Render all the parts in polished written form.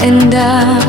endang.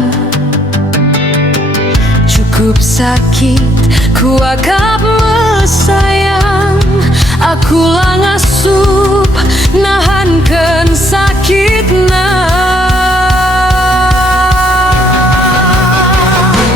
Cukup sakit, ku agakmu sayang. Akulah ngasup, nahankan sakitna.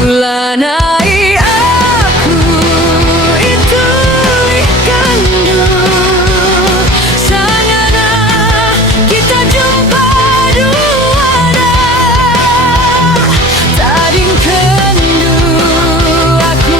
Bulanai aku itu kandung. Sangana kita jumpa dua dah. Tading kendu aku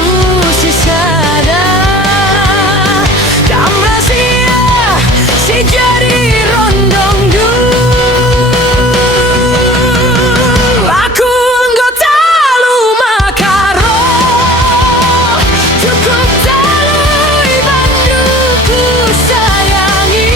sisada. Kamra sia si jadi rondong du. Aku anggota luma karo. Cukup talui banduku sayangi.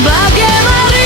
Bagaimana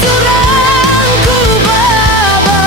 turangku baba.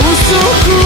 Musuhku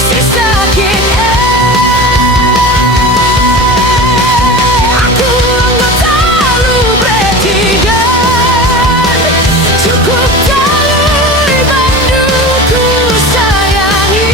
si sakit Aku anggota lu bertigan. Cukup talui banduku sayangi.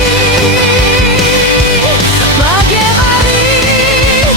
Bagaimana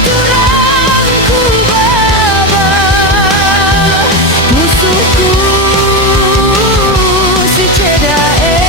turangku baba. Musuhku si cedae.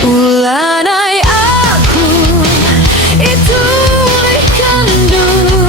Ulanai aku itu kandung.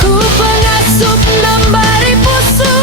Ku pengasup nambari pusu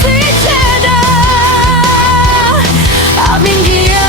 si ceda. Amin dia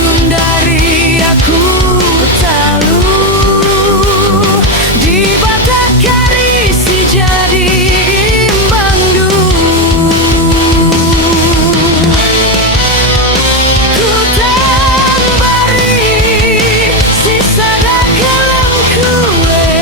gundari aku talu. Di batak kari si jadi imbangdu. Ku tambari sisa dalam kue.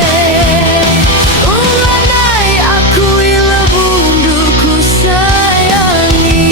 Ulanai aku ila bunduku sayangi.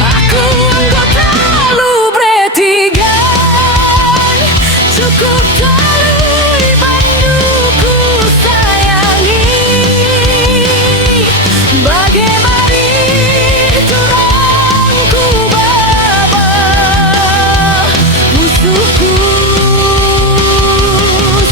Aku anggota lu bertigan. Cukup talui banduku sayangi. Bagaimana turangku baba. Musuhku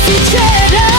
si ceda.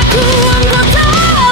Aku anggota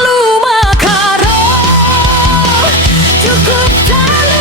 lu makaro. Cukup talui